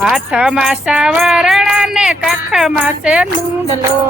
હાથમાં સાવરણ અને કાખમાં છે લુંડલો.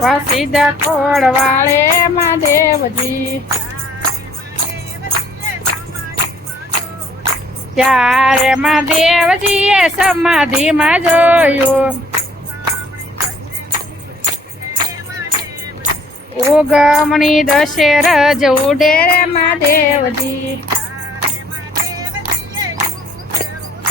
વાસીદા ખોળ વાળે મહાદેવજી. ત્યારે મહાદેવજીએ સમાધિમાં જોયું ઉગમણી દશેરજ ઉડે રે મહાદેવજી.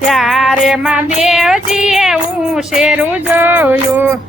ત્યારે મહાદેવજીએ હું શેરું જોયું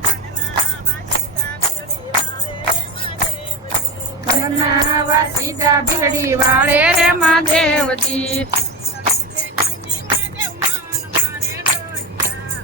સીધા ભીડી વાળે રે મહાદેવજી.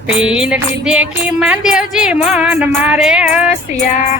પીલડી દેખી મહાદેવજી મન મારે હસ્યા.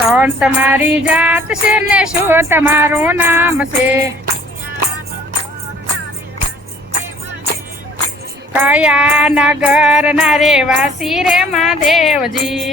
કોણ તમારી જાત છે ને શું તમારું નામ છે? કયા નગર ના રેવાસી રે મહાદેવજી?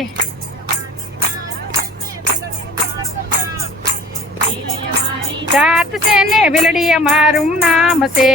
જાત છે ને ભીલડી અમારું નામ છે.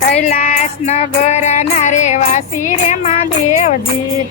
કૈલાસ નગર ના રેવાસી રે મહાદેવજી.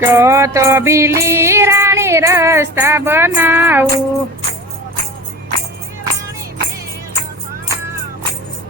કહો તો બીલી રાણી રસ્તા બનાવું.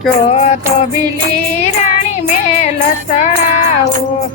કહો તો બીલી રાણી મેલ ચડાવું.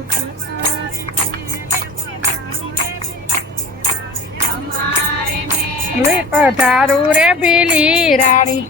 પધારું રે ભીલી રાણી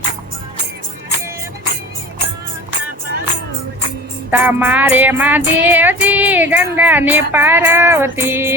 તમારે મહાદેવજી ગંગા ને પાર્વતી.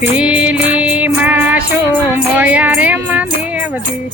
ભીલી માં શું મોયા રે મહાદેવજી.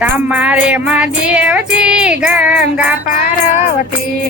તમારે મહાદેવજી ગંગા પાર્વતી.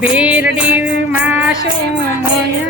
ભીરડી માં શું મોયા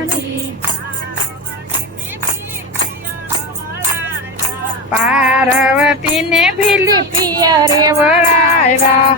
પાર્વતી ને ભીલી પિયરે વળાવ્યા.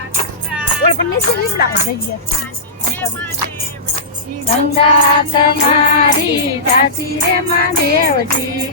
ગંગા તમારી ચાચી રે મહાદેવજી.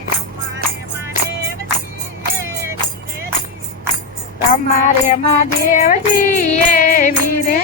તમારે મહાદેવજી એવી રે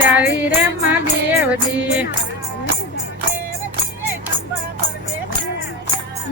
જાળી રે મહાદેવજી.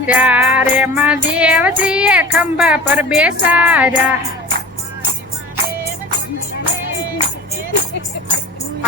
ત્યારે મહાદેવજીએ ખંભા પર બેસાડ્યા.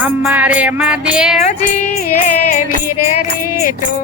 અમારે મહાદેવજી એવી રે રીતો.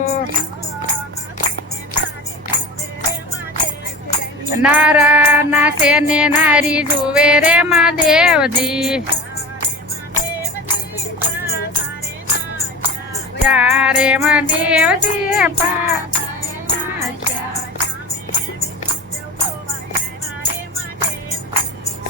નારા નાસે ને નારી જુએ રે મહાદેવજી. ત્યારે મહાદેવજીએ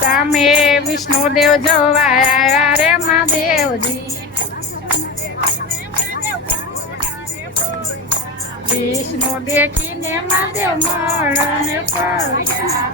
સામે વિષ્ણુદેવ જોવા આવ્યા રે મહાદેવજી. વિષ્ણુ દેખીને મહાદેવ મળને પડ્યા.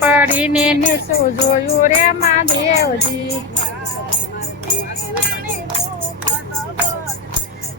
પડીને નીચું જોયું રે મહાદેવજી.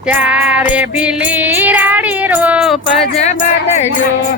ત્યારે ભીલી રાણી રૂપ જ બદલ્યો.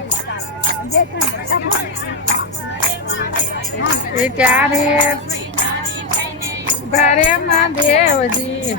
ત્યારે ભરે મહાદેવજી.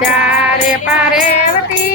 ત્યારે પાર્વતી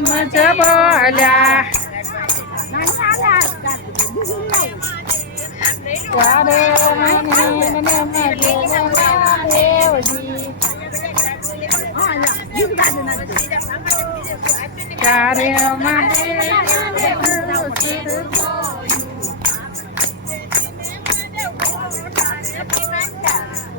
મજ બોલ્યા. ત્યારે ત્યારે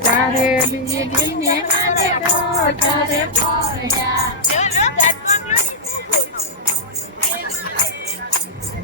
ત્યારે બીજી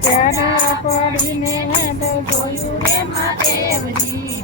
ત્યારે પડીને જોયું રે મહાદેવજી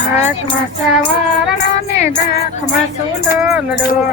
આંખમાં સવર્ણ ને ગાંખમાં સુંદરડો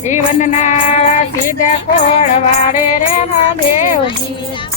જીવનના સીધા કોળ વાળે રે મહાદેવજી